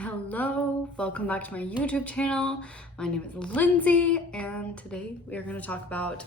Hello, welcome back to my YouTube channel. My name is Lindsay, and today we are going to talk about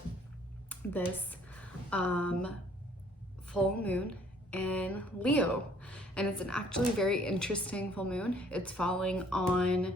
this full moon in Leo. And it's an actually very interesting full moon. It's falling on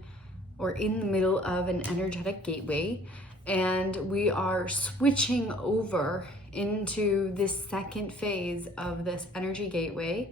or in the middle of an energetic gateway, and we are switching over into this second phase of this energy gateway,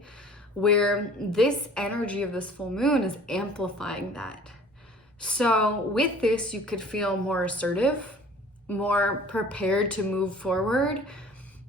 where this energy of this full moon is amplifying that. So with this, you could feel more assertive, more prepared to move forward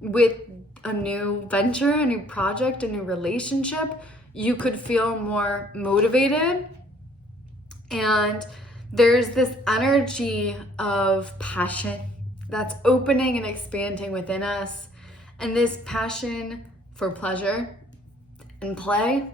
with a new venture, a new project, a new relationship. You could feel more motivated. And there's this energy of passion that's opening and expanding within us. And this passion for pleasure and play,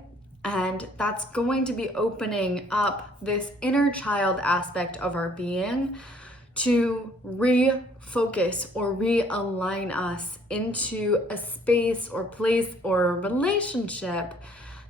and that's going to be opening up this inner child aspect of our being to refocus or realign us into a space or place or relationship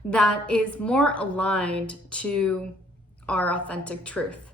that is more aligned to our authentic truth.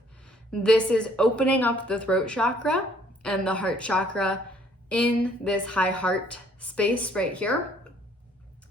This is opening up the throat chakra and the heart chakra in this high heart space right here.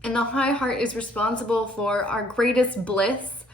And the high heart is responsible for our greatest bliss,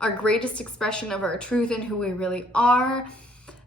our greatest expression of our truth and who we really are,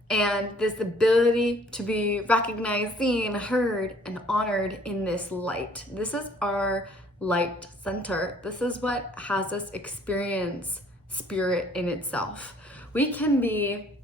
and this ability to be recognized, seen, heard, and honored in this light. This is our light center. This is what has us experience spirit in itself. We can be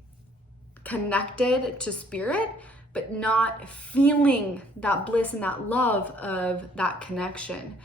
connected to spirit, but not feeling that bliss and that love of that connection.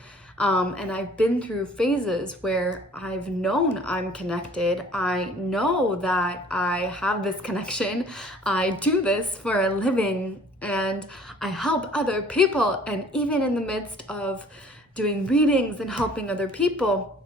And I've been through phases where I've known I'm connected. I know that I have this connection. I do this for a living and I help other people. And even in the midst of doing readings and helping other people,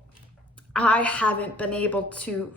I haven't been able to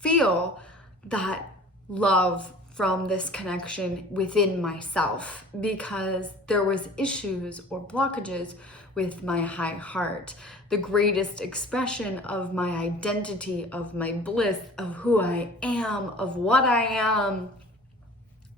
feel that love from this connection within myself because there was issues or blockages with my high heart, the greatest expression of my identity, of my bliss, of who I am, of what I am.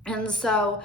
And so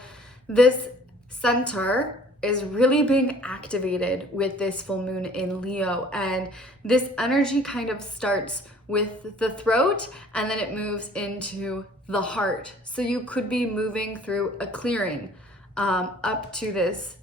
this center is really being activated with this full moon in Leo. And this energy kind of starts with the throat and then it moves into the heart. So you could be moving through a clearing up to this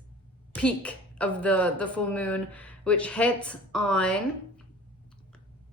peak of the full moon, which hits on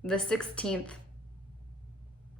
the 16th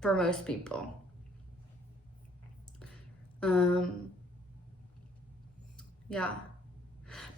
for most people.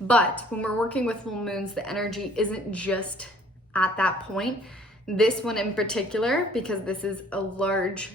But when we're working with full moons, the energy isn't just at that point. This one in particular, because this is a large,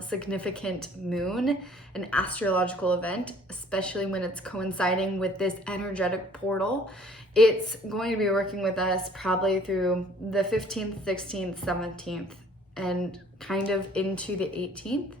significant moon, an astrological event, especially when it's coinciding with this energetic portal, it's going to be working with us probably through the 15th, 16th, 17th, and kind of into the 18th,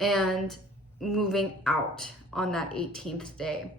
and moving out on that 18th day.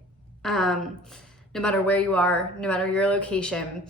No matter where you are, no matter your location.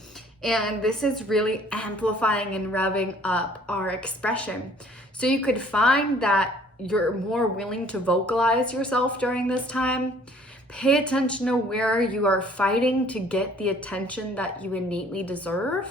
And this is really amplifying and revving up our expression. So you could find that you're more willing to vocalize yourself during this time. Pay attention to where you are fighting to get the attention that you innately deserve,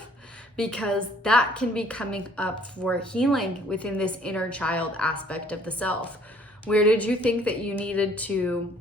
because that can be coming up for healing within this inner child aspect of the self. Where did you think that you needed to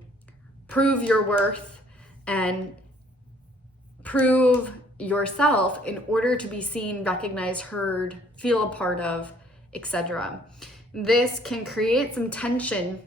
prove your worth and prove yourself in order to be seen, recognized, heard, feel a part of, etc. This can create some tension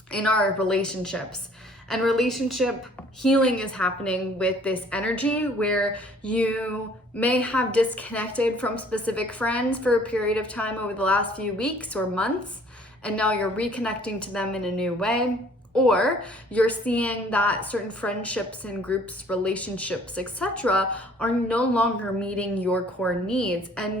in our relationships. And relationship healing is happening with this energy where you may have disconnected from specific friends for a period of time over the last few weeks or months, and now you're reconnecting to them in a new way. Or you're seeing that certain friendships and groups, relationships, etc. are no longer meeting your core needs and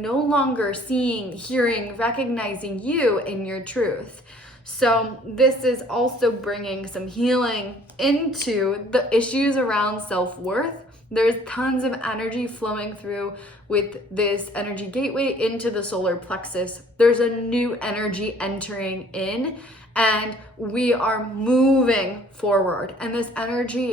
no longer seeing, hearing, recognizing you in your truth. So this is also bringing some healing into the issues around self-worth There's tons of energy flowing through with this energy gateway into the solar plexus. There's a new energy entering in, and we are moving forward. And this energy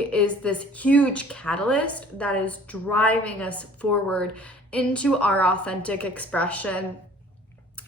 is this huge catalyst that is driving us forward into our authentic expression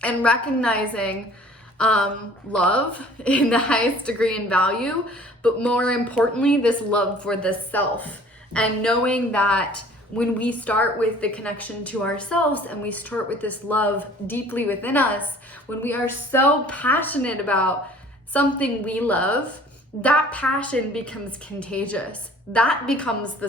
and recognizing love in the highest degree and value, but more importantly, this love for the self. And knowing that when we start with the connection to ourselves and we start with this love deeply within us, when we are so passionate about something we love, that passion becomes contagious. That becomes the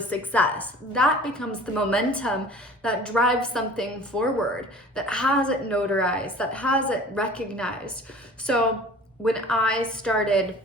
success. That becomes the momentum that drives something forward, that has it notarized, that has it recognized. So when I started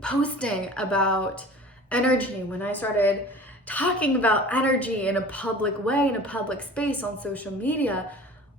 posting about energy, when I started talking about energy in a public way, in a public space on social media,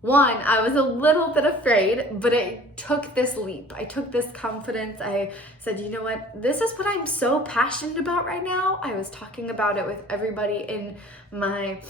one, I was a little bit afraid, but I took this leap. I took this confidence. I said, you know what? This is what I'm so passionate about right now. I was talking about it with everybody in my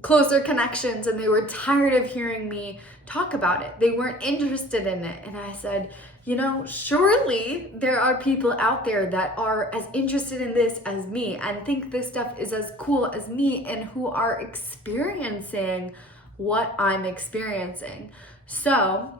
closer connections, and they were tired of hearing me talk about it. They weren't interested in it. And I said, you know, surely there are people out there that are as interested in this as me and think this stuff is as cool as me and who are experiencing what I'm experiencing. So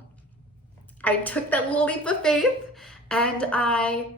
I took that little leap of faith and I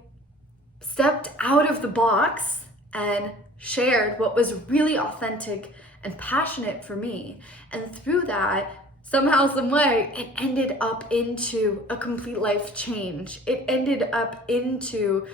stepped out of the box and shared what was really authentic and passionate for me. And through that, somehow, some way, it ended up into a complete life change. It ended up into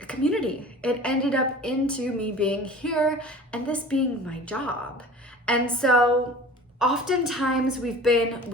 a community. It ended up into me being here and this being my job. And so oftentimes we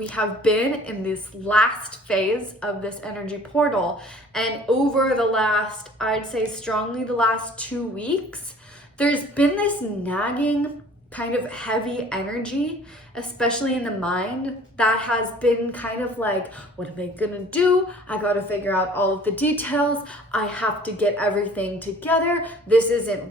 have been in this last phase of this energy portal, and over the last, I'd say strongly the last 2 weeks, there's been this nagging kind of heavy energy, especially in the mind, that has been kind of like, what am I gonna do? I gotta figure out all of the details. I have to get everything together. This isn't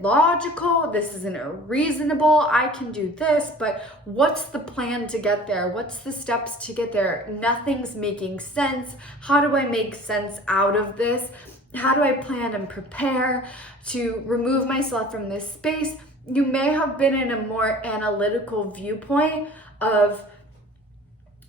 logical. This isn't reasonable. I can do this, but what's the plan to get there? What's the steps to get there? Nothing's making sense. How do I make sense out of this? How do I plan and prepare to remove myself from this space? You may have been in a more analytical viewpoint of,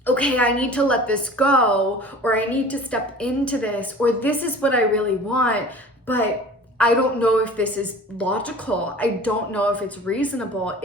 okay, I need to let this go, or I need to step into this, or this is what I really want, but I don't know if this is logical. I don't know if it's reasonable.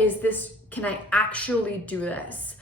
Can I actually do this?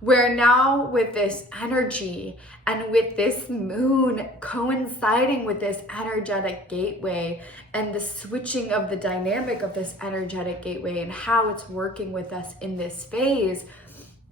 Where now with this energy and with this moon coinciding with this energetic gateway and the switching of the dynamic of this energetic gateway and how it's working with us in this phase,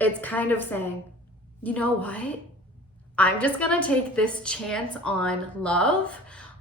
it's kind of saying, you know what? I'm just gonna take this chance on love.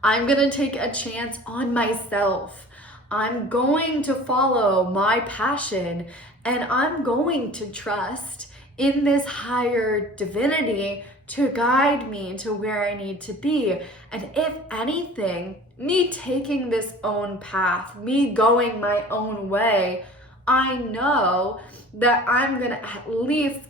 I'm gonna take a chance on myself. I'm going to follow my passion, and I'm going to trust in this higher divinity to guide me to where I need to be. And if anything, me taking this own path, me going my own way, I know that I'm gonna at least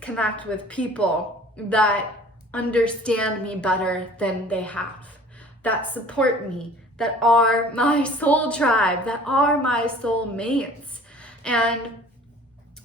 connect with people that understand me better than they have, that support me, that are my soul tribe, that are my soul mates. And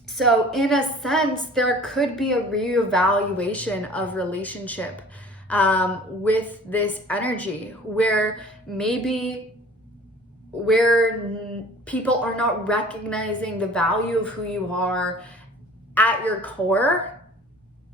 so in a sense, there could be a reevaluation of relationship with this energy where people are not recognizing the value of who you are at your core.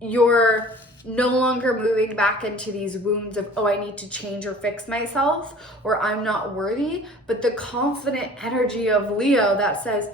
You're no longer moving back into these wounds of, oh, I need to change or fix myself, or I'm not worthy, but the confident energy of Leo that says,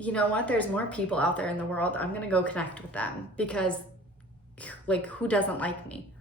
you know what, there's more people out there in the world. I'm gonna go connect with them because, like, who doesn't like me?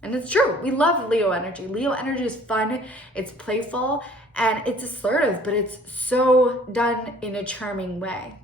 And it's true, we love Leo energy. Leo energy is fun, it's playful, and it's assertive, but it's so done in a charming way.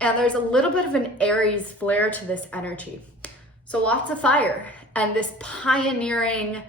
And there's a little bit of an Aries flair to this energy. So lots of fire and this pioneering,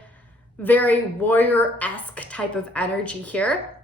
very warrior-esque type of energy here,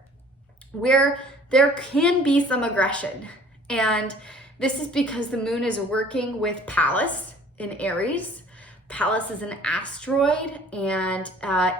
where there can be some aggression. And this is because the moon is working with Pallas in Aries. Pallas is an asteroid, and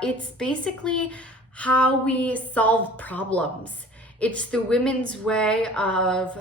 it's basically how we solve problems. It's the women's way of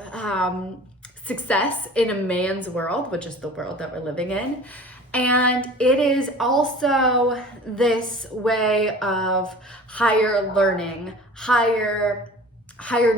success in a man's world, which is the world that we're living in. And it is also this way of higher learning, higher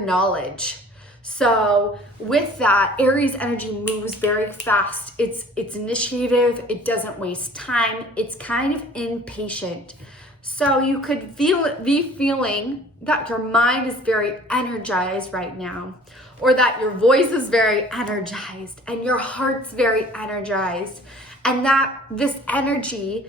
knowledge. So with that, Aries energy moves very fast. It's initiative. It doesn't waste time. It's kind of impatient. So you could be feeling that your mind is very energized right now, or that your voice is very energized and your heart's very energized, and that this energy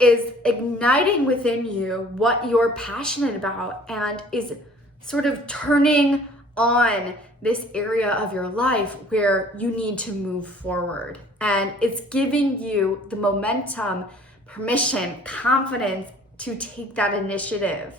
is igniting within you what you're passionate about and is sort of turning on this area of your life where you need to move forward. And it's giving you the momentum, permission, confidence to take that initiative.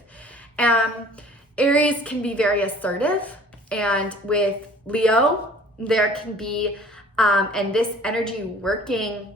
Aries can be very assertive, and with Leo, there can be, and this energy working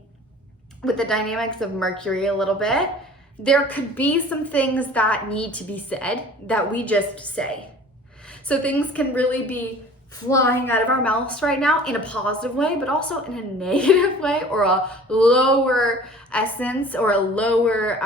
with the dynamics of Mercury a little bit, there could be some things that need to be said that we just say. So things can really be flying out of our mouths right now in a positive way, but also in a negative way, or a lower essence, or a lower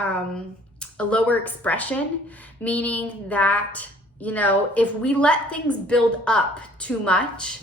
expression, meaning that, you know, if we let things build up too much,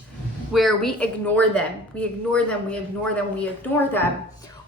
where we ignore them,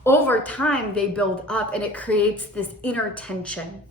over time they build up and it creates this inner tension.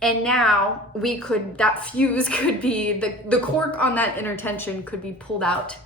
And now that fuse could be, the cork on that inner tension could be pulled out.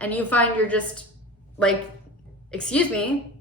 And you find you're just like, excuse me,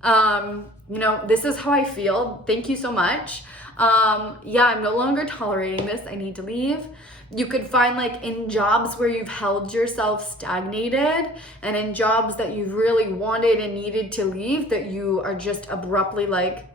this is how I feel. Thank you so much. I'm no longer tolerating this. I need to leave. You could find, like, in jobs where you've held yourself stagnated, and in jobs that you've really wanted and needed to leave, that you are just abruptly like,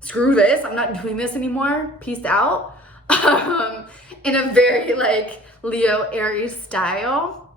screw this, I'm not doing this anymore, peace out, in a very like Leo Aries style.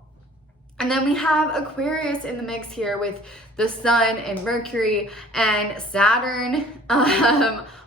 And then we have Aquarius in the mix here with the Sun and Mercury and Saturn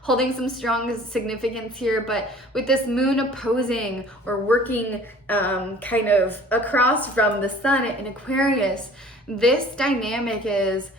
holding some strong significance here. But with this moon opposing or working kind of across from the Sun in Aquarius, this dynamic is,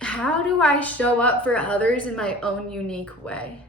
how do I show up for others in my own unique way?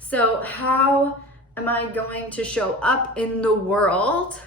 So how am I going to show up in the world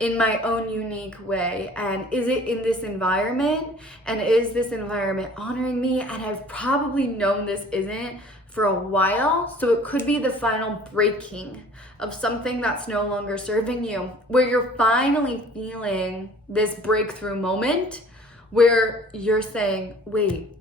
in my own unique way? And is it in this environment? And is this environment honoring me? And I've probably known this isn't for a while. So it could be the final breaking of something that's no longer serving you, where you're finally feeling this breakthrough moment where you're saying, wait,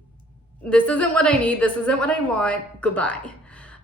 this isn't what I need, this isn't what I want, goodbye.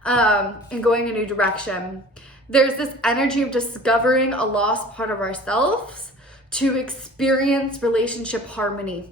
And going a new direction. There's this energy of discovering a lost part of ourselves to experience relationship harmony.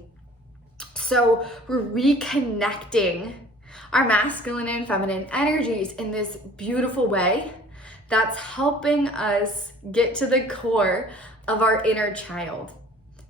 So we're reconnecting our masculine and feminine energies in this beautiful way that's helping us get to the core of our inner child.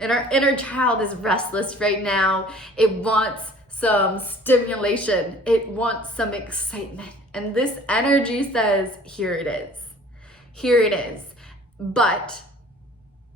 And our inner child is restless right now. It wants some stimulation. It wants some excitement. And this energy says, here it is. Here it is. But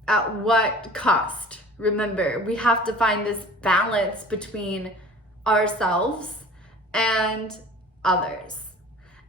at what cost? Remember, we have to find this balance between ourselves and others.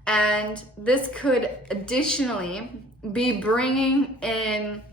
And this could additionally be bringing in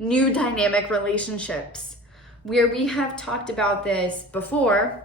new dynamic relationships, where we have talked about this before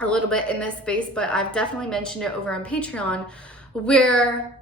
a little bit in this space, but I've definitely mentioned it over on Patreon, where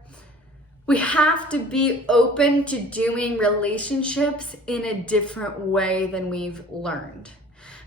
we have to be open to doing relationships in a different way than we've learned,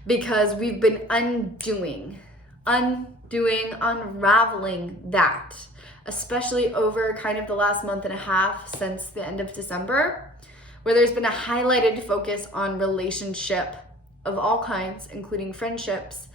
because we've been unraveling that, especially over kind of the last month and a half since the end of December, where there's been a highlighted focus on relationship of all kinds, including friendships.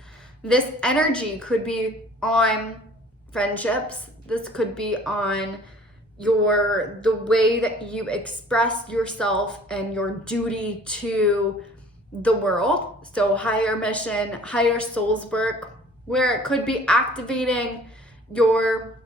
This energy could be on friendships. This could be on the way that you express yourself and your duty to the world. So higher mission, higher soul's work, where it could be activating your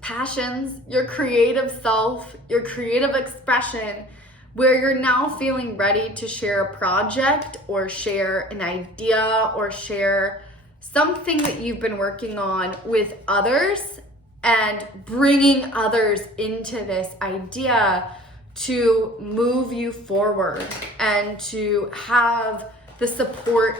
passions, your creative self, your creative expression, where you're now feeling ready to share a project or share an idea or share something that you've been working on with others, and bringing others into this idea to move you forward and to have the support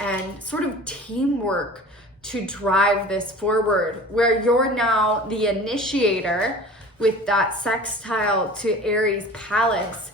and sort of teamwork to drive this forward, where you're now the initiator with that sextile to Aries Palace,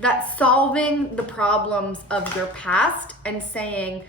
that's solving the problems of your past and saying,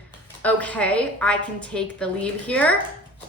okay, I can take the lead here,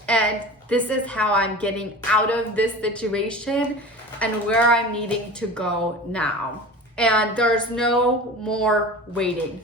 and this is how I'm getting out of this situation and where I'm needing to go now. And there's no more waiting.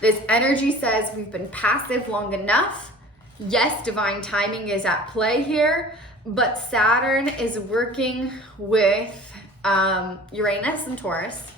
This energy says we've been passive long enough. Yes, divine timing is at play here, but Saturn is working with Uranus and Taurus.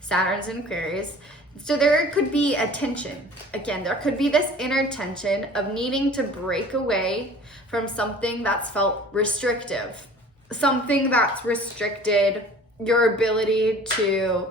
Saturn's in Aquarius. So there could be a tension. Again, there could be this inner tension of needing to break away from something that's felt restrictive. Something that's restricted your ability to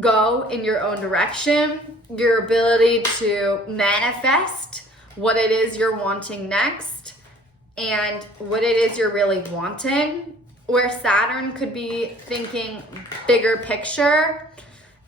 go in your own direction, your ability to manifest what it is you're wanting next, and what it is you're really wanting. Where Saturn could be thinking bigger picture,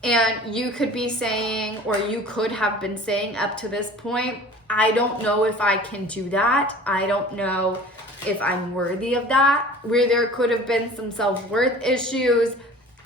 and you could be saying, or you could have been saying up to this point, I don't know if I can do that. I don't know if I'm worthy of that. Where there could have been some self-worth issues,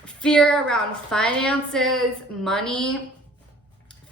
fear around finances, money,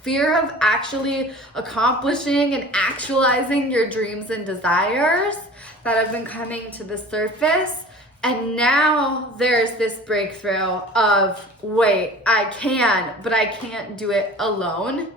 fear of actually accomplishing and actualizing your dreams and desires that have been coming to the surface. And now there's this breakthrough of, wait, I can, but I can't do it alone.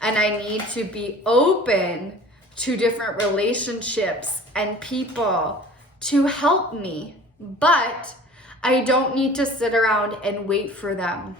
And I need to be open to different relationships and people to help me. But I don't need to sit around and wait for them.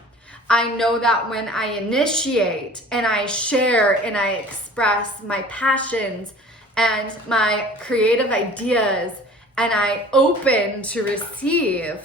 I know that when I initiate and I share and I express my passions and my creative ideas, and I open to receive,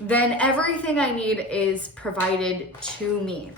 then everything I need is provided to me.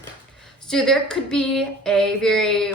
So there could be a very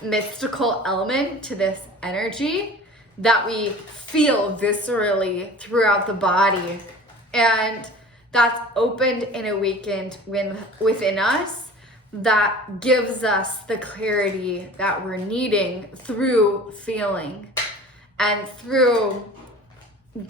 mystical element to this energy that we feel viscerally throughout the body. And that's opened and awakened within us, that gives us the clarity that we're needing through feeling and through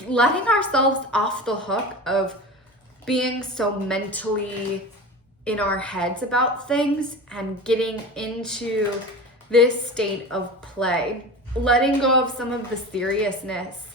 letting ourselves off the hook of being so mentally in our heads about things and getting into this state of play, letting go of some of the seriousness.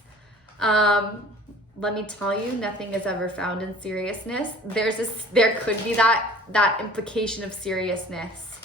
Let me tell you, nothing is ever found in seriousness. There could be that implication of seriousness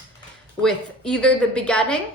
with either the beginning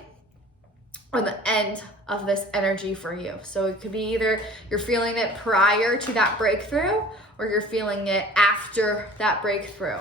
or the end of this energy for you. So it could be either you're feeling it prior to that breakthrough, or you're feeling it after that breakthrough,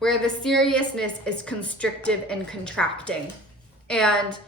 where the seriousness is constrictive and contracting. And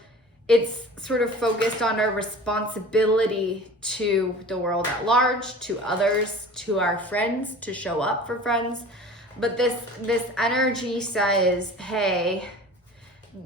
it's sort of focused on our responsibility to the world at large, to others, to our friends, to show up for friends. But this energy says, hey,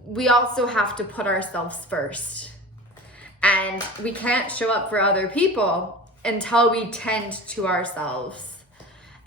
we also have to put ourselves first. And we can't show up for other people until we tend to ourselves.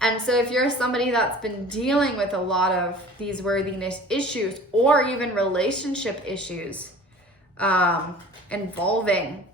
And so if you're somebody that's been dealing with a lot of these worthiness issues, or even relationship issues, involving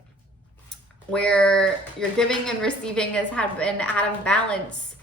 where your giving and receiving has been out of balance,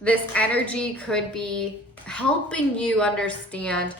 this energy could be helping you understand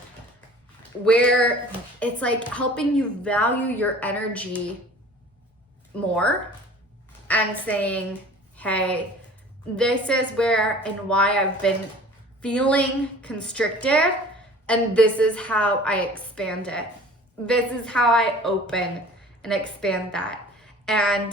where it's like helping you value your energy more and saying, hey, this is where and why I've been feeling constricted, and this is how I expand it. This is how I open and expand that. And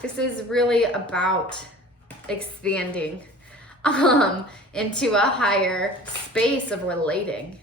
this is really about expanding into a higher space of relating.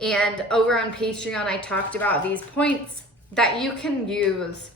And over on Patreon, I talked about these points that you can use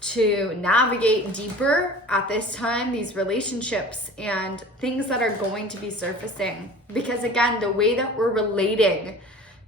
to navigate deeper at this time, these relationships and things that are going to be surfacing. Because again, the way that we're relating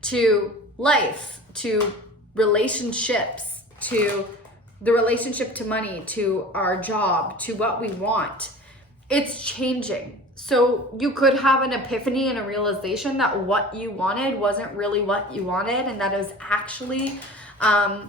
to life, to relationships, to the relationship to money, to our job, to what we want, it's changing. So you could have an epiphany and a realization that what you wanted wasn't really what you wanted, and that it was actually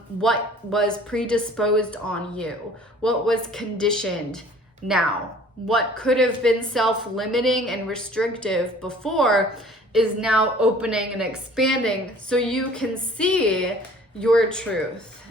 what was predisposed on you, what was conditioned now, what could have been self-limiting and restrictive before is now opening and expanding so you can see your truth.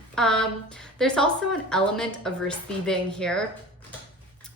There's also an element of receiving here.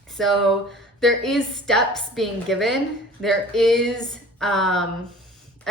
So there is steps being given. There is a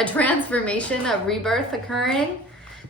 transformation, a rebirth occurring.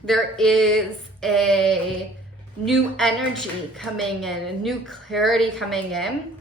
There is a new energy coming in, a new clarity coming in.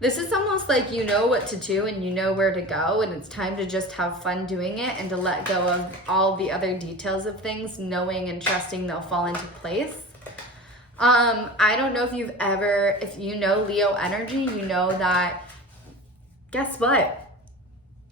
This is almost like you know what to do and you know where to go, and it's time to just have fun doing it and to let go of all the other details of things, knowing and trusting they'll fall into place. I don't know if you know Leo energy, you know that, guess what?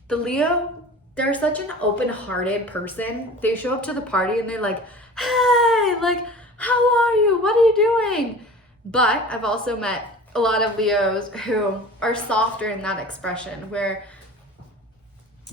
The Leo, they're such an open-hearted person. They show up to the party and they're like, hey, like, how are you? What are you doing? But I've also met a lot of Leos who are softer in that expression, where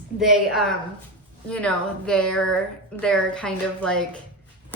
they, they're kind of like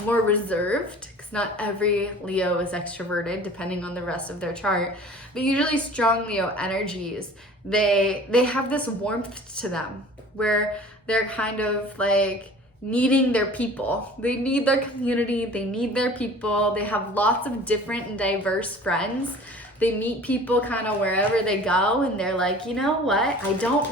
more reserved, because not every Leo is extroverted, depending on the rest of their chart. But usually strong Leo energies, they have this warmth to them, where they're kind of like needing their people. They need their community, they need their people. They have lots of different and diverse friends. They meet people kind of wherever they go, and they're like, you know what? I don't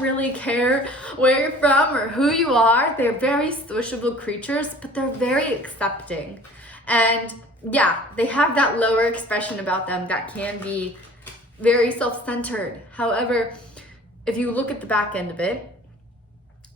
really care where you're from or who you are. They're very sociable creatures, but they're very accepting. And yeah, they have that lower expression about them that can be very self-centered. However, if you look at the back end of it,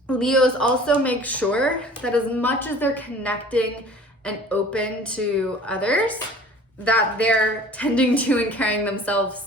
Leos also make sure that as much as they're connecting and open to others, that they're tending to and caring themselves,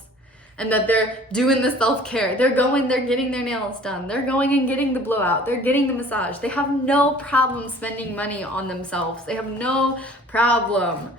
and that they're doing the self-care. They're getting their nails done. They're going and getting the blowout. They're getting the massage. They have no problem spending money on themselves. They have no problem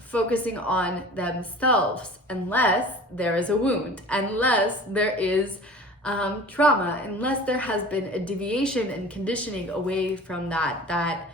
focusing on themselves, unless there is a wound, unless there is trauma, unless there has been a deviation and conditioning away from that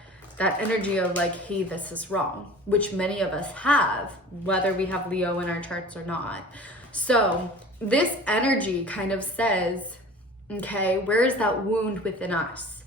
energy of like, hey, this is wrong, which many of us have, whether we have Leo in our charts or not. So this energy kind of says, okay, where is that wound within us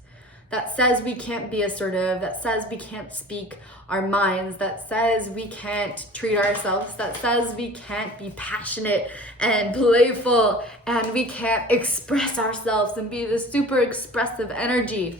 that says we can't be assertive, that says we can't speak our minds, that says we can't treat ourselves, that says we can't be passionate and playful, and we can't express ourselves and be the super expressive energy.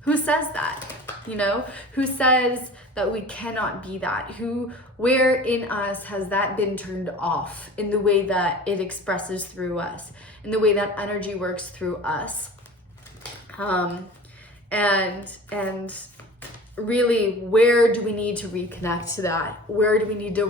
Who says that? You know, who says that we cannot be that? Where in us has that been turned off in the way that it expresses through us, in the way that energy works through us? And really, where do we need to reconnect to that? Where do we need to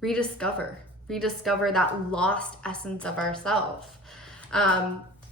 rediscover that lost essence of ourselves?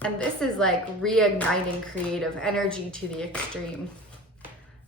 And this is like reigniting creative energy to the extreme.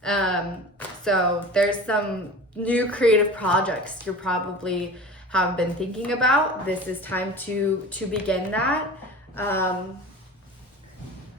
So there's some new creative projects you probably have been thinking about. This is time to begin that.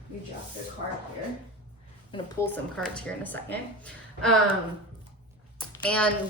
You dropped your card here. I'm gonna pull some cards here in a second. And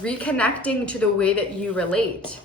reconnecting to the way that you relate,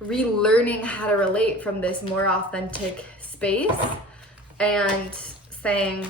relearning how to relate from this more authentic space, and saying,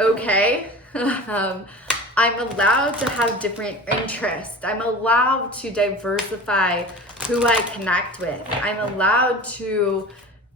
okay, I'm allowed to have different interests. I'm allowed to diversify who I connect with. I'm allowed to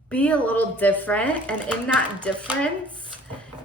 be a little different, and in that difference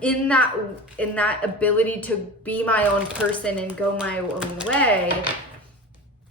in that ability to be my own person and go my own way,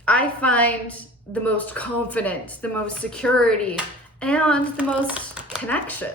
I find the most confidence, the most security, and the most connection.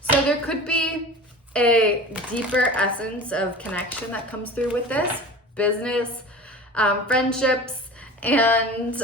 So there could be a deeper essence of connection that comes through with this business, friendships, and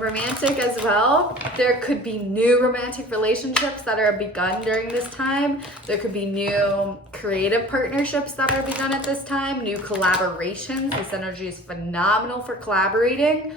romantic as well. There could be new romantic relationships that are begun during this time. There could be new creative partnerships that are begun at this time, new collaborations. This energy is phenomenal for collaborating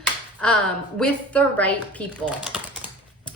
with the right people.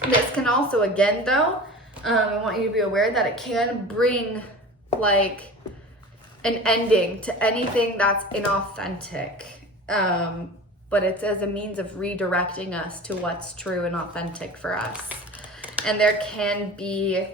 This can also, again though, I want you to be aware that it can bring like an ending to anything that's inauthentic. But it's as a means of redirecting us to what's true and authentic for us. And there can be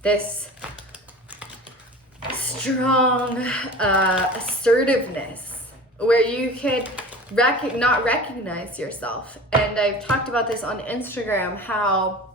this strong assertiveness where you could not recognize yourself. And I've talked about this on Instagram, how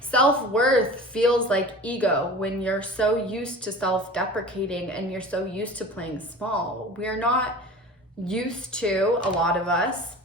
self-worth feels like ego when you're so used to self-deprecating and you're so used to playing small. We're not used to, a lot of us,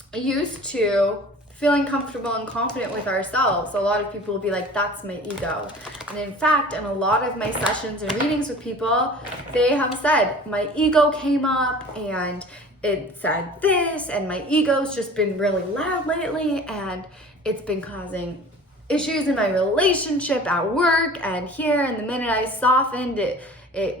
used to feeling comfortable and confident with ourselves. A lot of people will be like, that's my ego. And in fact, in a lot of my sessions and readings with people, they have said, my ego came up and it said this, and my ego's just been really loud lately, and it's been causing issues in my relationship at work and here. And the minute I softened it, it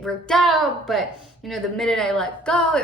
worked out, but the minute I let go,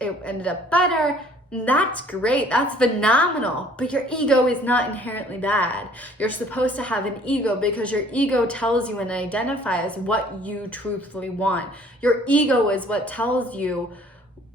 it ended up better. And that's great, that's phenomenal, but your ego is not inherently bad. You're supposed to have an ego because your ego tells you and identifies what you truthfully want. Your ego is what tells you,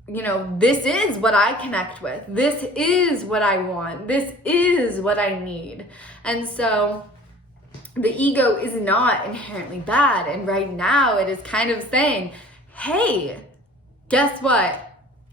this is what I connect with. This is what I want. This is what I need. And so the ego is not inherently bad. And right now it is kind of saying, hey, guess what?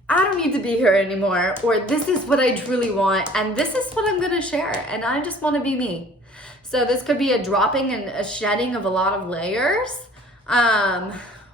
I don't need to be here anymore. Or this is what I truly want. And this is what I'm going to share. And I just want to be me. So this could be a dropping and a shedding of a lot of layers,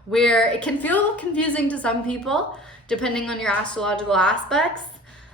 where it can feel confusing to some people, depending on your astrological aspects.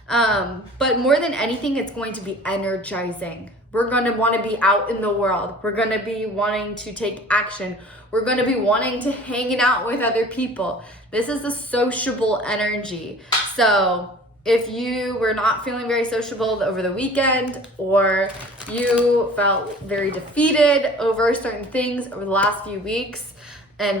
But more than anything, it's going to be energizing. We're going to want to be out in the world. We're going to be wanting to take action. We're going to be wanting to hang out with other people. This is a sociable energy. So if you were not feeling very sociable over the weekend, or you felt very defeated over certain things over the last few weeks and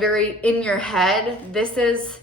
very in your head, this is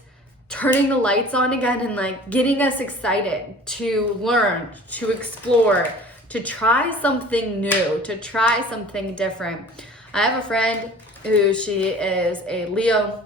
turning the lights on again and like getting us excited to learn, to explore, to try something new, to try something different. I have a friend who she is a Leo,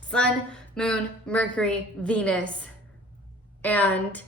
Sun, Moon, Mercury, Venus, and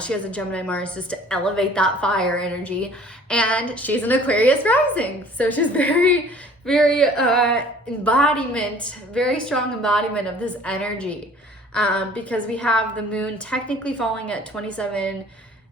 she has a Gemini Mars just to elevate that fire energy. And she's an Aquarius rising. So she's very, very very strong embodiment of this energy. Because we have the moon technically falling at 27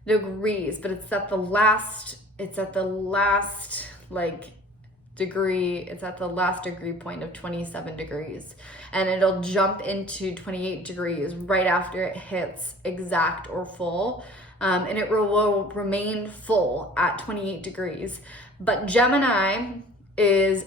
degrees, but it's at the last degree point of 27 degrees. And it'll jump into 28 degrees right after it hits exact or full. And it will remain full at 28 degrees. But Gemini is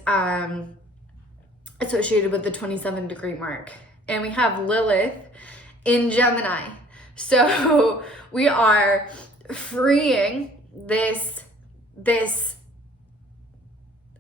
associated with the 27 degree mark. And we have Lilith in Gemini. So we are freeing this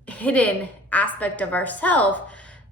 hidden aspect of ourselves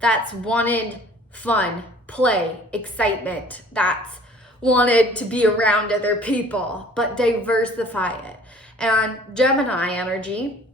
that's wanted fun, play, excitement, that's wanted to be around other people, but diversify it. And Gemini energy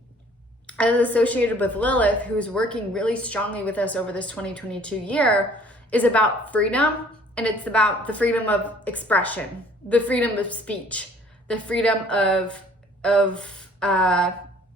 is associated with Lilith, who's working really strongly with us over this 2022 year, is about freedom. And it's about the freedom of expression, the freedom of speech, the freedom of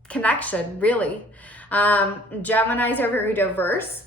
connection, really. Geminis are very diverse,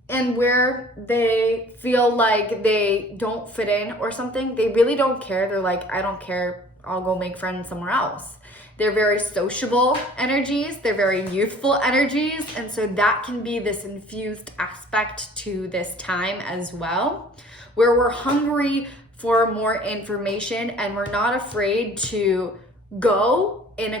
and where they feel like they don't fit in or something, they really don't care. They're like, I don't care, I'll go make friends somewhere else. They're very sociable energies. They're very youthful energies. And so that can be this infused aspect to this time as well, where we're hungry for more information and we're not afraid to go in a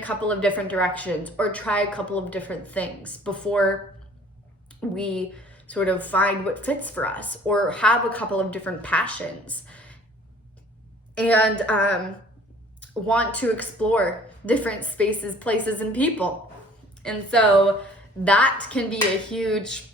couple of different directions or try a couple of different things before we sort of find what fits for us, or have a couple of different passions and want to explore different spaces, places, and people. And so that can be a huge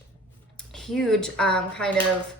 kind of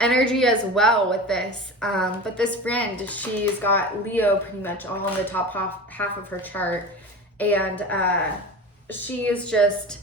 energy as well with this. But this friend, she's got Leo pretty much all on the top half of her chart. And she is just,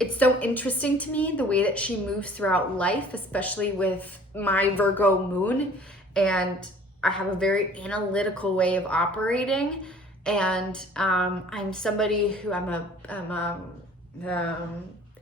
it's so interesting to me the way that she moves throughout life, especially with my Virgo moon. And I have a very analytical way of operating. And I'm somebody who I'm a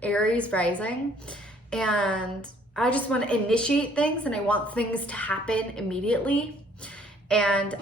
Aries rising. And I just want to initiate things and I want things to happen immediately. And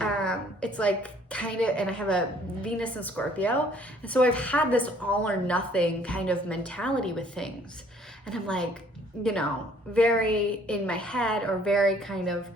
it's like kind of, and I have a Venus in Scorpio. And so I've had this all or nothing kind of mentality with things. And I'm like, you know, very in my head or very kind of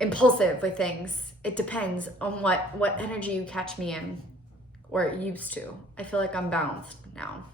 impulsive with things. It depends on what energy you catch me in, or it used to. I feel like I'm balanced now.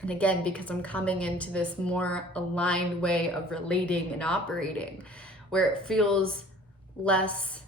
And again, because I'm coming into this more aligned way of relating and operating, where it feels less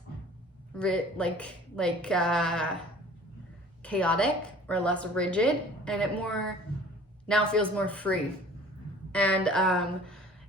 chaotic or less rigid, and it more now feels more free. And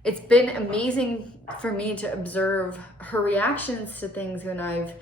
it's been amazing for me to observe her reactions to things when I've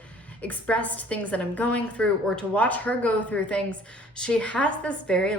expressed things that I'm going through, or to watch her go through things. She has this very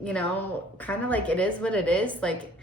you know, kind of like it is what it is. Like,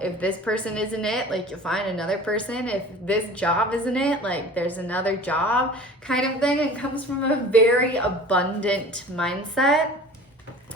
if this person isn't it, like, you'll find another person. If this job isn't it, like, there's another job kind of thing. It comes from a very abundant mindset.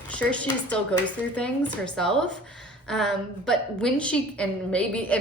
Sure, she still goes through things herself. But when she, and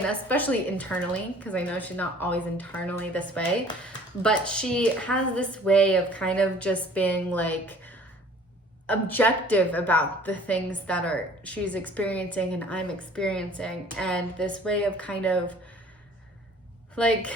especially internally, because I know she's not always internally this way, but she has this way of kind of just being like objective about the things that she's experiencing and I'm experiencing, and this way of kind of like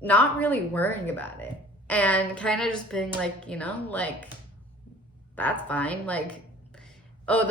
not really worrying about it and kind of just being like, you know, like, that's fine. Like, oh,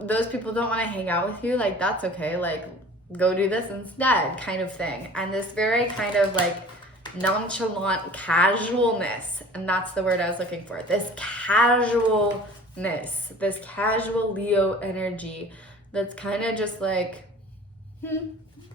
those people don't want to hang out with you, like, that's okay, like, go do this instead, kind of thing. And this very kind of like nonchalant casualness, and that's the word I was looking for, this casualness, this casual Leo energy that's kind of just like,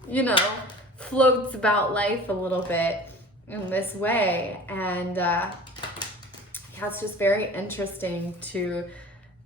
you know, floats about life a little bit in this way. And yeah, it's just very interesting to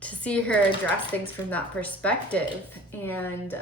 see her address things from that perspective. And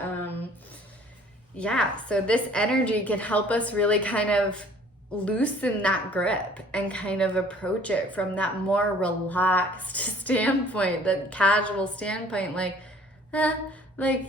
yeah, so this energy can help us really kind of loosen that grip and kind of approach it from that more relaxed standpoint, that casual standpoint, like,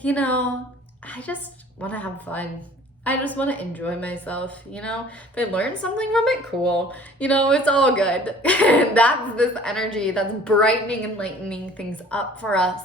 you know, I just want to have fun. I just want to enjoy myself, you know? If I learn something from it, cool. You know, it's all good. That's this energy that's brightening and lightening things up for us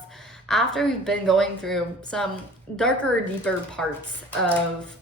after we've been going through some darker, deeper parts of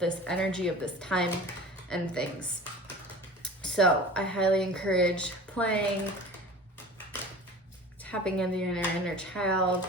this energy of this time and things. So I highly encourage playing, tapping into your inner child.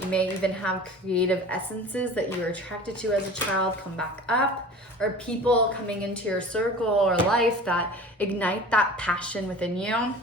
You may even have creative essences that you were attracted to as a child come back up, or people coming into your circle or life that ignite that passion within you.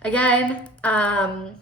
Again, the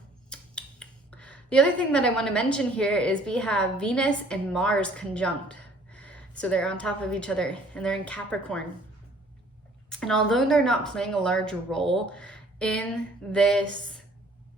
other thing that I want to mention here is we have Venus and Mars conjunct. So they're on top of each other and they're in Capricorn. And although they're not playing a large role in this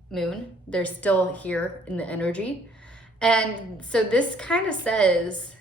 moon, they're still here in the energy. And so this kind of says,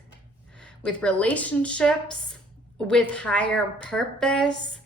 with relationships, with higher purpose,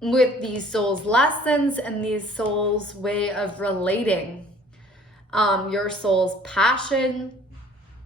with these souls' lessons and these souls' way of relating, your soul's passion,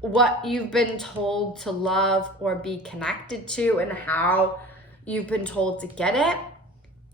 what you've been told to love or be connected to, and how you've been told to get it,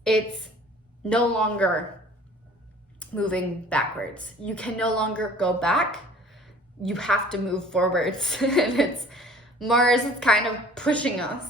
it's no longer moving backwards. You can no longer go back. You have to move forwards. And it's Mars is kind of pushing us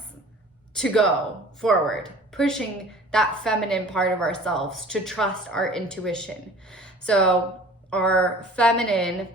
to go forward, pushing that feminine part of ourselves to trust our intuition. So our feminine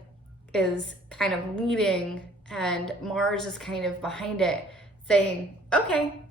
is kind of leading, and Mars is kind of behind it, saying, okay,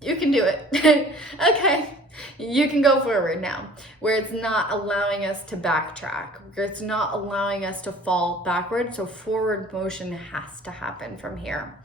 you can do it. Okay, you can go forward now, where it's not allowing us to backtrack, where it's not allowing us to fall backward. So forward motion has to happen from here.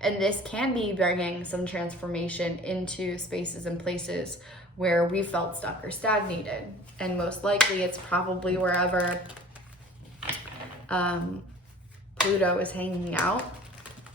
And this can be bringing some transformation into spaces and places where we felt stuck or stagnated. And most likely it's probably wherever Pluto is hanging out,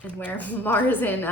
and where Mars and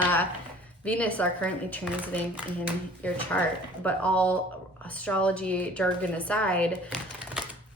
Venus are currently transiting in your chart. But all astrology jargon aside,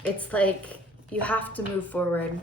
it's like you have to move forward.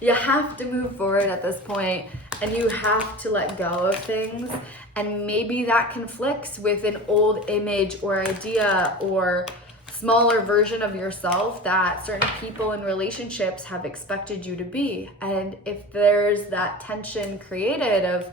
You have to move forward at this point, and you have to let go of things. And maybe that conflicts with an old image or idea or smaller version of yourself that certain people in relationships have expected you to be. And if there's that tension created of,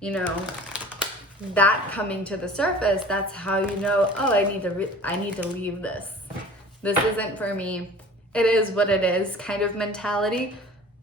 you know, that coming to the surface, that's how you know, oh, I need to leave this. This isn't for me. It is what it is kind of mentality.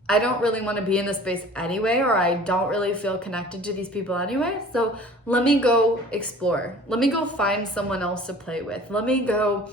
I don't really want to be in this space anyway, or I don't really feel connected to these people anyway. So let me go explore. Let me go find someone else to play with. Let me go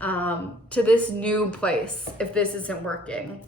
to this new place if this isn't working.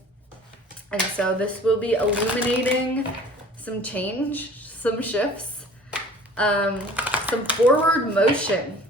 And so this will be illuminating some change, some shifts, some forward motion,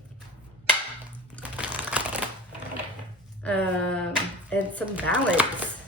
and some balance.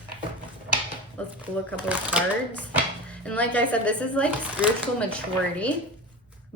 Let's pull a couple of cards. And like I said, this is like spiritual maturity,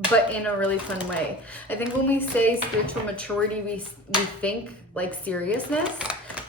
but in a really fun way. I think when we say spiritual maturity, we think like seriousness,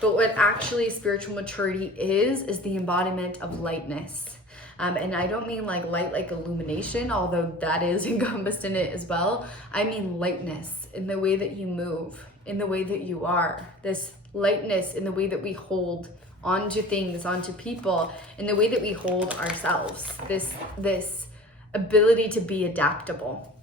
but what actually spiritual maturity is the embodiment of lightness. And I don't mean like light like illumination, although that is encompassed in it as well. I mean lightness in the way that you move, in the way that you are. This lightness in the way that we hold onto things, onto people, in the way that we hold ourselves. This ability to be adaptable,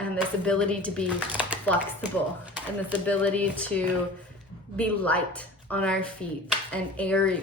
and this ability to be flexible, and this ability to be light on our feet and airy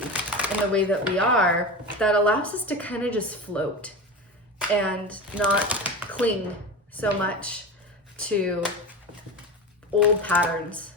in the way that we are, that allows us to kind of just float and not cling so much to old patterns.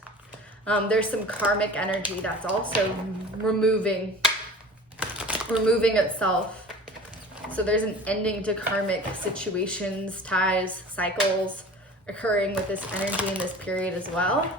There's some karmic energy that's also removing itself. So there's an ending to karmic situations, ties, cycles occurring with this energy in this period as well,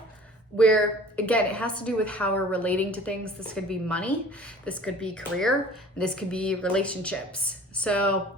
where again, it has to do with how we're relating to things. This could be money, this could be career, this could be relationships. So,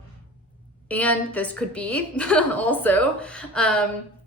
and this could be also,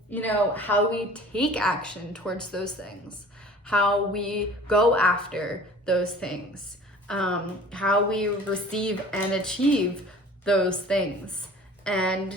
you know, how we take action towards those things, how we go after those things, how we receive and achieve those things. And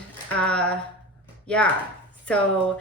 yeah, so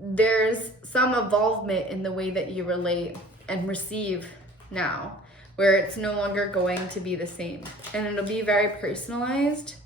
there's some evolvement in the way that you relate and receive now, where it's no longer going to be the same, and it'll be very personalized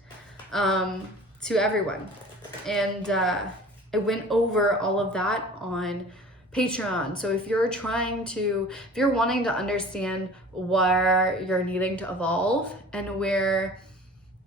to everyone. And I went over all of that on Patreon. So if you're wanting to understand where you're needing to evolve and where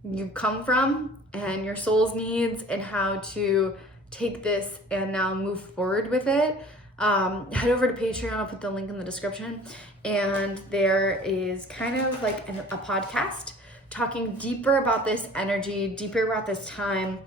you come from and your soul's needs and how to take this and now move forward with it, head over to Patreon. I'll put the link in the description. And there is kind of like a podcast talking deeper about this energy, deeper about this time,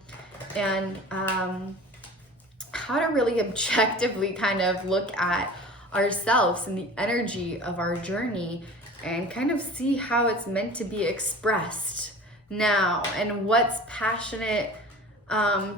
and how to really objectively kind of look at ourselves and the energy of our journey and kind of see how it's meant to be expressed now and what's passionate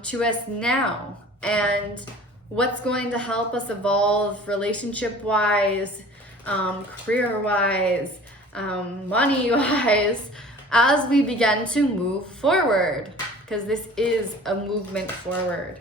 to us now and what's going to help us evolve relationship-wise, career-wise, money-wise, as we begin to move forward, because this is a movement forward.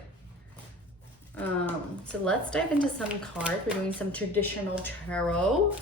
So let's dive into some cards. We're doing some traditional tarot.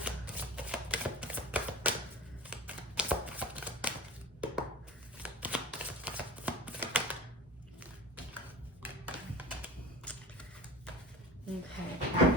Okay.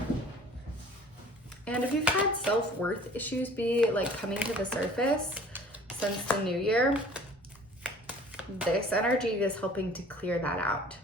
And if you've had self-worth issues be like coming to the surface since the new year, this energy is helping to clear that out.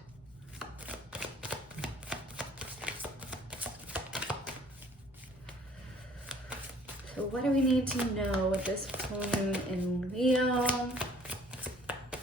So what do we need to know with this full moon in Leo?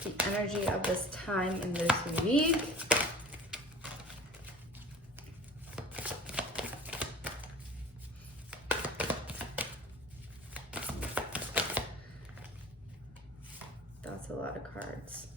The energy of this time in this week. That's a lot of cards.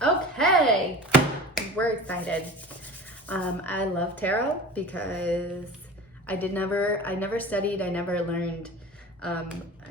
Okay, we're excited. I love tarot because I never studied, I never learned. I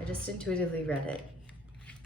just intuitively read it.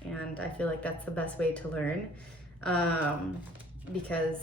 And I feel like that's the best way to learn, because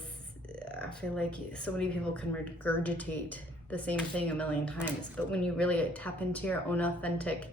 I feel like so many people can regurgitate the same thing a million times. But when you really tap into your own authentic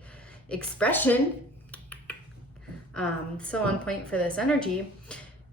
expression, so on point for this energy,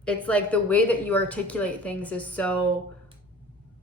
it's like the way that you articulate things is so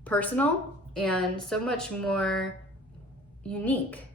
personal and so much more unique.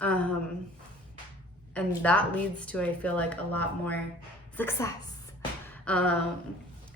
And that leads to, I feel like, a lot more success.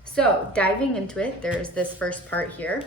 So diving into it, there's this first part here.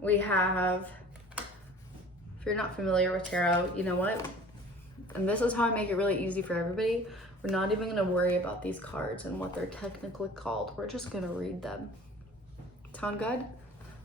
We have, if you're not familiar with tarot, you know what? And this is how I make it really easy for everybody. We're not even gonna worry about these cards and what they're technically called. We're just gonna read them. Sound good?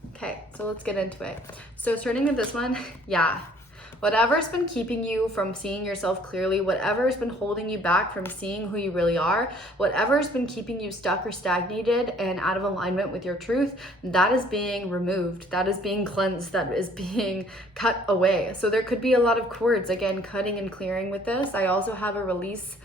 Okay, so let's get into it. So starting with this one, yeah. Whatever's been keeping you from seeing yourself clearly, whatever's been holding you back from seeing who you really are, whatever's been keeping you stuck or stagnated and out of alignment with your truth, that is being removed, that is being cleansed, that is being cut away. So there could be a lot of cords, again, cutting and clearing with this. I also have a release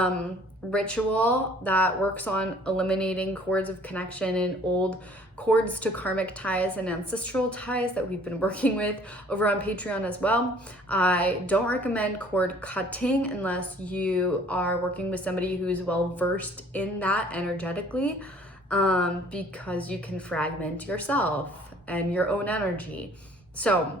ritual that works on eliminating cords of connection and old cords to karmic ties and ancestral ties that we've been working with over on Patreon as well. I don't recommend cord cutting unless you are working with somebody who's well versed in that energetically, because you can fragment yourself and your own energy. So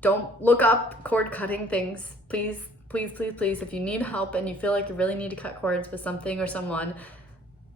don't look up cord cutting things, please. Please, please, please, if you need help and you feel like you really need to cut cords with something or someone,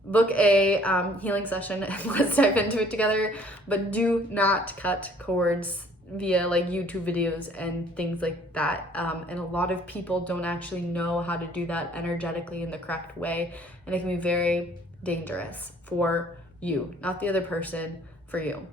book a healing session and let's dive into it together. But do not cut cords via like YouTube videos and things like that. And a lot of people don't actually know how to do that energetically in the correct way. And it can be very dangerous for you, not the other person, for you.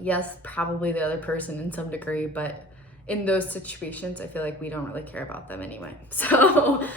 Yes, probably the other person in some degree, but in those situations, I feel like we don't really care about them anyway. So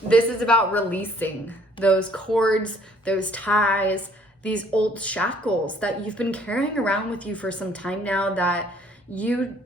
this is about releasing those cords, those ties, these old shackles that you've been carrying around with you for some time now that you're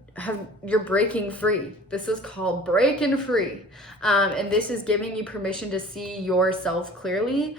breaking free. This is called breaking free. And this is giving you permission to see yourself clearly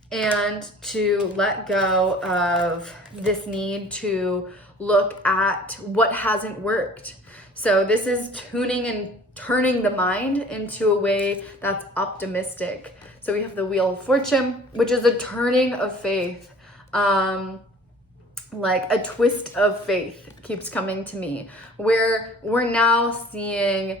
and to let go of this need to look at what hasn't worked. So this is tuning and turning the mind into a way that's optimistic. So we have the Wheel of Fortune, which is a turning of faith, like a twist of faith keeps coming to me, where we're now seeing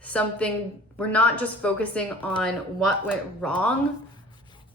something, we're not just focusing on what went wrong,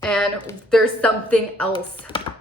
and there's something else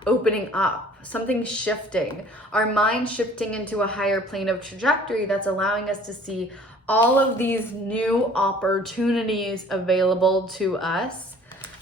opening up, something shifting, our mind shifting into a higher plane of trajectory that's allowing us to see all of these new opportunities available to us,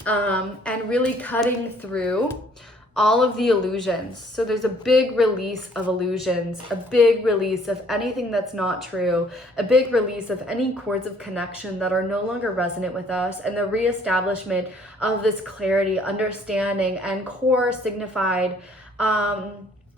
and really cutting through all of the illusions. So there's a big release of illusions, a big release of anything that's not true, a big release of any cords of connection that are no longer resonant with us, and the reestablishment of this clarity, understanding, and core signified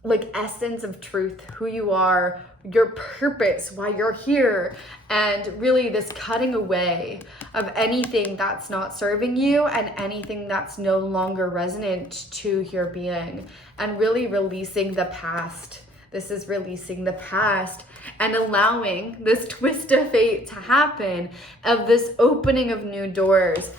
like essence of truth, who you are, your purpose, why you're here, and really this cutting away of anything that's not serving you and anything that's no longer resonant to your being, and really releasing the past. This is releasing the past and allowing this twist of fate to happen, of this opening of new doors,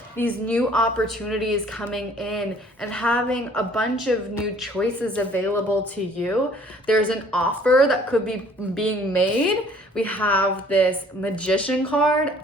these new opportunities coming in, and having a bunch of new choices available to you. There's an offer that could be being made. We have this Magician card.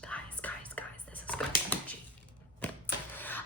Guys, this is good energy.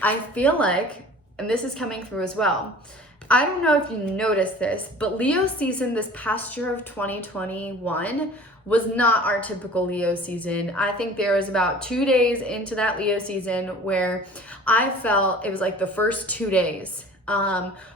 I feel like, and this is coming through as well, I don't know if you noticed this, but Leo season this past year of 2021 was not our typical Leo season. I think there was about 2 days into that Leo season where I felt it was like the first 2 days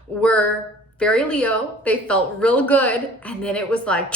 were very Leo. They felt real good. And then it was like,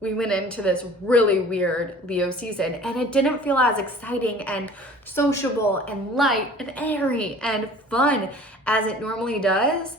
we went into this really weird Leo season, and it didn't feel as exciting and sociable and light and airy and fun as it normally does.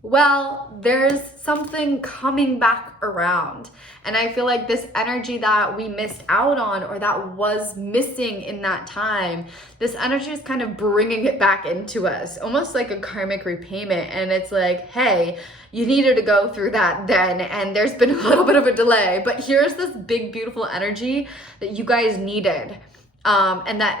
Well, there's something coming back around. And I feel like this energy that we missed out on, or that was missing in that time, this energy is kind of bringing it back into us, almost like a karmic repayment. And it's like, hey, you needed to go through that then, and there's been a little bit of a delay, but here's this big, beautiful energy that you guys needed, and that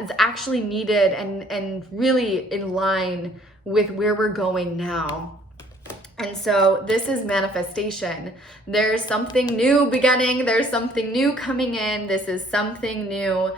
is actually needed and really in line with where we're going now. And so this is manifestation. There's something new beginning. There's something new coming in. This is something new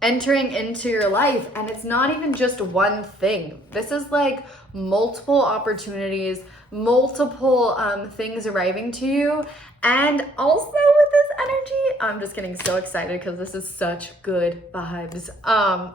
entering into your life. And it's not even just one thing. This is like multiple opportunities, multiple things arriving to you. And also with this energy, I'm just getting so excited because this is such good vibes.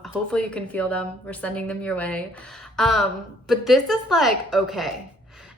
Hopefully you can feel them. We're sending them your way. But this is like, okay,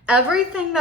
everything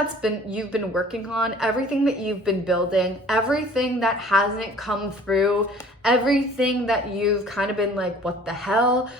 you've been working on, everything that you've been building, everything that hasn't come through, everything that you've kind of been like, what the hell?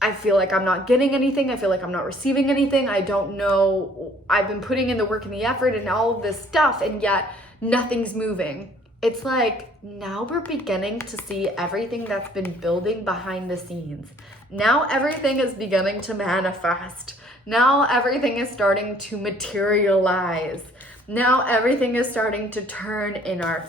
I feel like I'm not getting anything. I feel like I'm not receiving anything. I don't know. I've been putting in the work and the effort and all of this stuff, and yet nothing's moving. It's like now we're beginning to see everything that's been building behind the scenes. Now everything is beginning to manifest. Now everything is starting to materialize. Now everything is starting to turn in our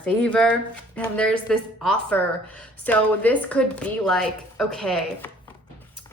favor, and there's this offer. So this could be like, okay,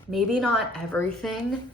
maybe not everything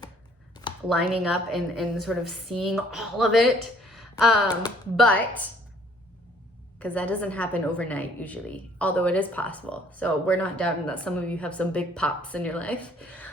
lining up and sort of seeing all of it, but because that doesn't happen overnight usually, although it is possible. So we're not doubting that some of you have some big pops in your life,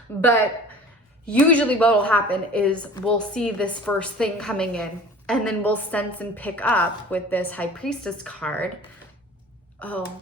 but usually what will happen is we'll see this first thing coming in, and then we'll sense and pick up with this High Priestess card, oh,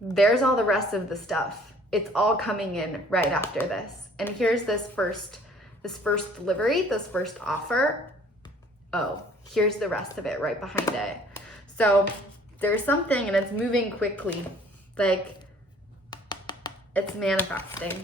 there's all the rest of the stuff. It's all coming in right after this. And here's this first delivery, this first offer. Oh, here's the rest of it right behind it. So there's something, and it's moving quickly, like it's manifesting.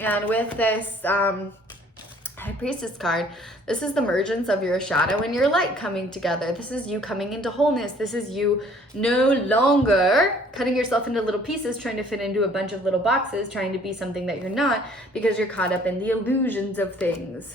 And with this High Priestess card, this is the mergence of your shadow and your light coming together. This is you coming into wholeness. This is you no longer cutting yourself into little pieces, trying to fit into a bunch of little boxes, trying to be something that you're not because you're caught up in the illusions of things.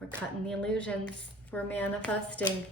We're cutting the illusions. We're manifesting.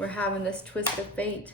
We're having this twist of fate.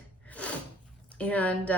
And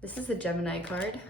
this is a Gemini card.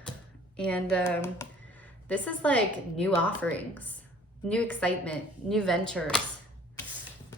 And this is like new offerings, new excitement, new ventures.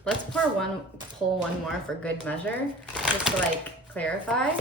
Let's pull one more for good measure, just to like clarify.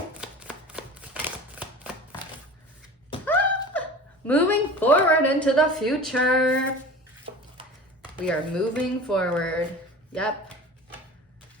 Moving forward into the future. We are moving forward. Yep.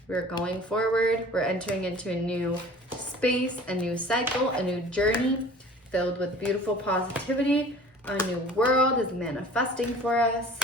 We're going forward. We're entering into a new space, a new cycle, a new journey filled with beautiful positivity. A new world is manifesting for us.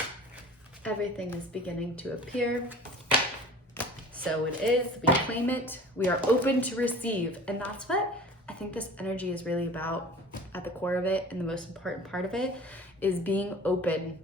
Everything is beginning to appear. So it is. We claim it. We are open to receive. And that's what I think this energy is really about at the core of it. And the most important part of it is being open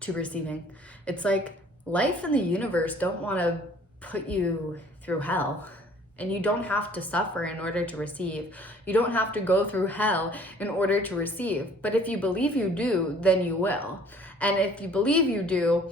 to receiving. It's like life and the universe don't want to put you through hell. And you don't have to suffer in order to receive. You don't have to go through hell in order to receive. But if you believe you do, then you will. And if you believe you do,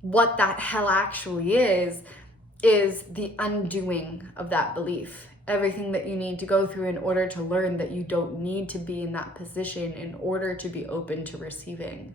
what that hell actually is the undoing of that belief. Everything that you need to go through in order to learn that you don't need to be in that position in order to be open to receiving.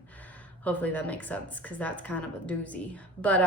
Hopefully that makes sense, because that's kind of a doozy. But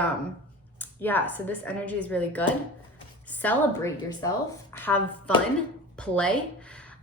yeah, so this energy is really good. Celebrate yourself, have fun, play,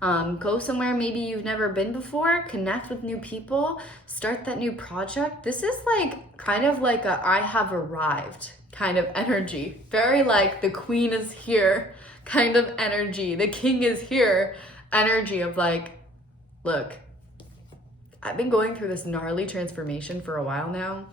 go somewhere maybe you've never been before, connect with new people, start that new project. This is like kind of like a I have arrived kind of energy. Very like the queen is here kind of energy. The king is here energy of like, look, I've been going through this gnarly transformation for a while now.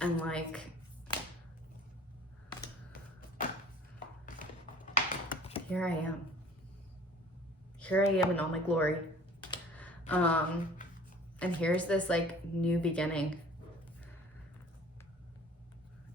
And like, here I am. Here I am in all my glory. And here's this like new beginning.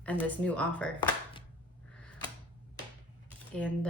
And this new offer. And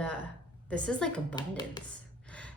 this is like abundance.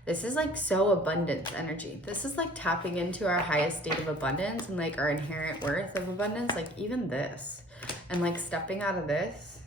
This is like so abundance energy. This is like tapping into our highest state of abundance and like our inherent worth of abundance. Like even this. And like stepping out of this.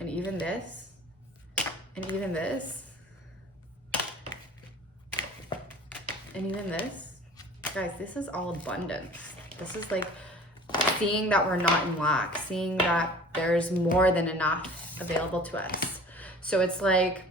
And even this. And even this. And even this. Guys, this is all abundance. This is like seeing that we're not in lack, seeing that there's more than enough available to us. So it's like,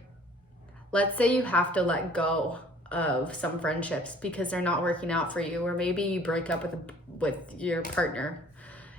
let's say you have to let go of some friendships because they're not working out for you, or maybe you break up with your partner.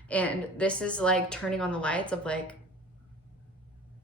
And this is like turning on the lights of like,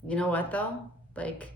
you know what though? Like,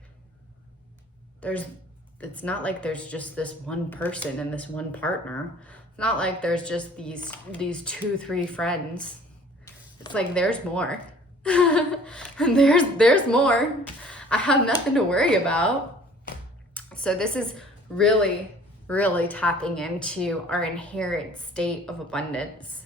it's not like there's just this one person and this one partner. It's not like there's just these 2-3 friends. It's like there's more. And there's more. I have nothing to worry about. So this is really, really tapping into our inherent state of abundance,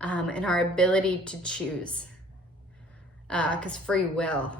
and our ability to choose. Because free will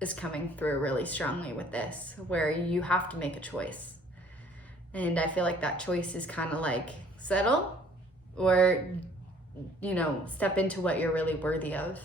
is coming through really strongly with this, where you have to make a choice. And I feel like that choice is kind of like settle or, you know, step into what you're really worthy of.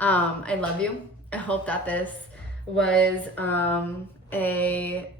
I love you. I hope that this was a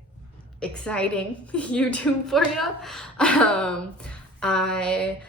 exciting YouTube for you. I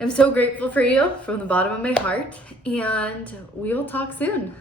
am so grateful for you from the bottom of my heart, and we will talk soon.